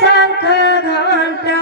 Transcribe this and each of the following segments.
शंख घंटा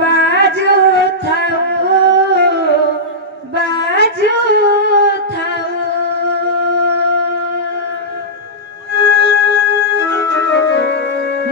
बाजू थाओ बाजू थाओ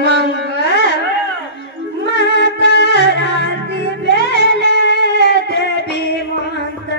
मंगल माता राति बेले देवी मंत्र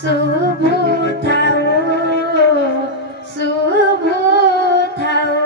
शुभ थाओ शुभ थाओ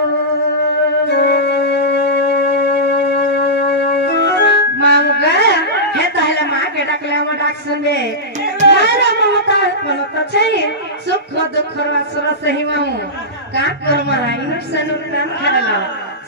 डाक सुनबे मारा ममता ममता छै सुख दुख असुर सही माऊ का कर मारा इन सनु प्राण खरला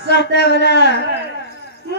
सतवरा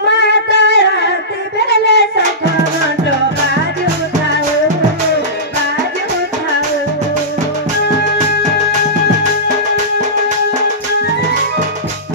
माता रात बेले सख घंटो बाजू थाओ बाजू थाओ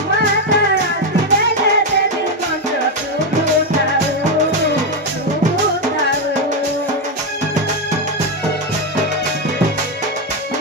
माता रात बेले देवी मंत्र शुभ थाओ शुभ थाओ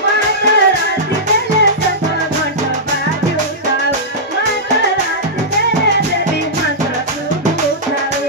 माता रात बेले सख घंटो बाजू थाओ माता रात बेले देवी मंत्र शुभ थाओ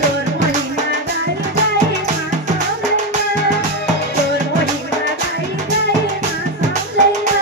तोर महिमा गाई गाई मां सामलैया तोर महिमा गाई गाई मां सामलैया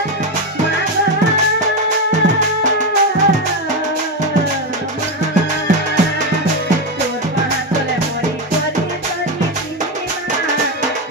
तोर महातले मोरी करी करी सीमा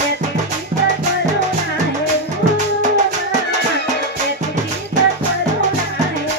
एती त करुणा हे एती त करुणा हे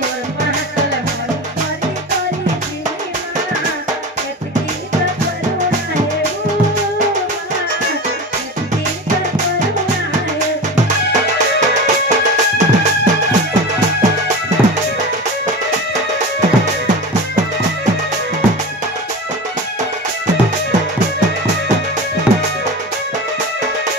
तोर महातले मोरी करी करी सीमा एती त करुणा हे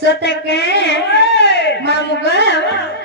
सतके मामू गो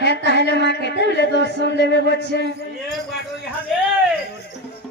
हे ताहले मा केते बेले दर्शन देबे बछे ये बाटो यहाँ दे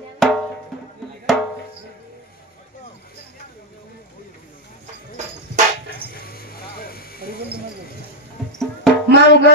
मामू गो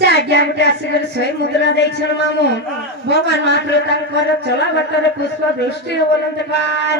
चाग्या गुटे आसिकर सोई मुद्रा दैछन मामू भगवान महाप्रभु तांकर चला बाटरे पुष्प वृष्टि होवलंतकार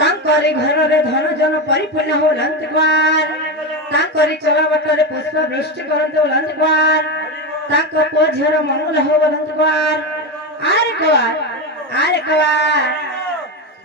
तांकरी घररे धन जन परिपूर्ण होवलंतकार तांकरी चला बाटरे पुष्प वृष्टि करंत होवलंतकार तांक पोझर मंगल होवलंतकार आरे कवार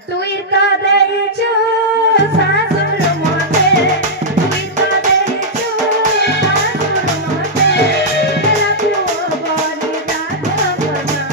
तुई तो देइछु सासुर मोते तुई तो देइछु सासुर मोते तेरा तू बनी जात बना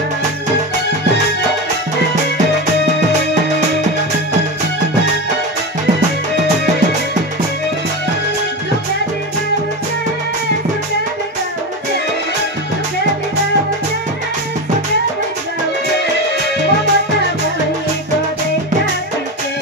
ममता मोही को देखा पीछे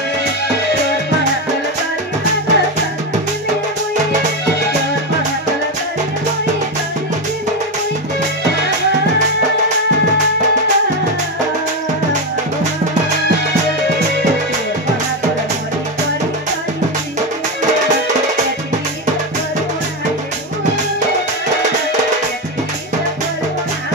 तोर महातल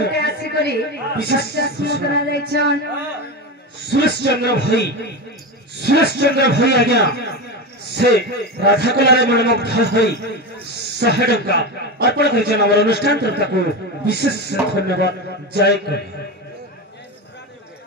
ঘরকে আসি করি বিশেষ মুদ্রা দেইছন সুরেশ চন্দ্র ভাই আজ্ঞা से राधा कलारे मनमुग्ध होई 100 टंका अर्पण करिछन हमर अनुष्ठान तर्फा को विशेष धन्यवाद जय करे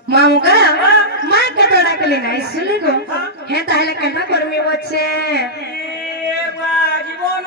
मामुका मां कटोरा कली নাই শুলি গো হে তাহলে কেনটা করমি বচ্ছে জীবন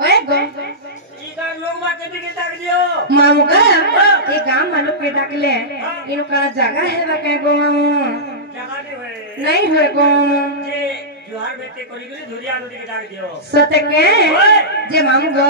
হয় গো ইকার লোক মাকে দিকে ডাক দিও मामुका এই গাম মানুষ কে ডাকলে ইনো কারা জায়গা হেবা কে গো মামু জায়গা নি হয় নাই হয় গো যে জোহার বেতে করি গলি ধরিয়া নদীকে ডাক দিও সতে কে যে মামু গো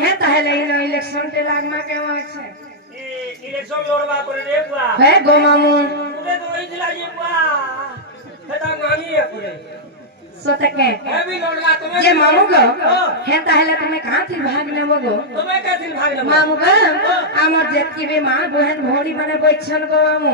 হে তাহলে ইনো ইলেকশন তে লাগমা কে আছে ইলেকশন লড়বা করে রে বুয়া হয় গো মামু পুরে তো ওই দিলা যে বুয়া এটা নানি পুরে সতে কে হেবি লড়বা তুমি যে মামু গো হে তাহলে তুমি কাঁ থি ভাগ নেব গো তুমি কে দিন ভাগ নেব मामू गो আমার যেতকি বে মা বহন ভোড়ি মানে বইছন গো মামু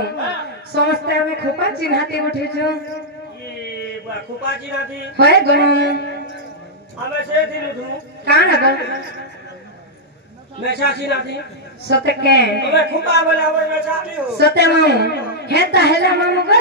সমস্ত আমি খুপা চিনহাতে উঠেছো ই বুয়া খুপাজি নাতি হয় গো মামু আমি সে দিলু ধু কাণ গো মেশাছি নাতি সতে কে তুমি খুপা বলে আমার মেশালি হো সতে মামু হে তাহলে মামু গো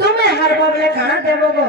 তুমি হার ববলে কাণ দেব গো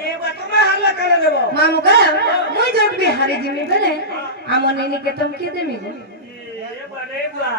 এ বুয়া তুমি হারলে কালে দেব মামু গো মুই যত বি হারি জিমি বলে আমনিনি কে তুমি কি দেমি গো এ বুয়া রে বুয়া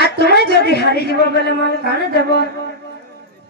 আর তুমি যদি হারি যাব বলে মামু কাণ দেব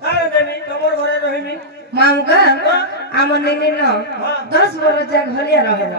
কালে দেবি তোমার ঘরে রহিমি मामू गो আমনিনি ন 10 বড় যা ঘলিয়া রহল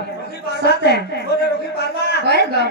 সতে ওরে রকি পারবা হয় গো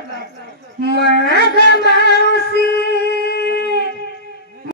মা গো মা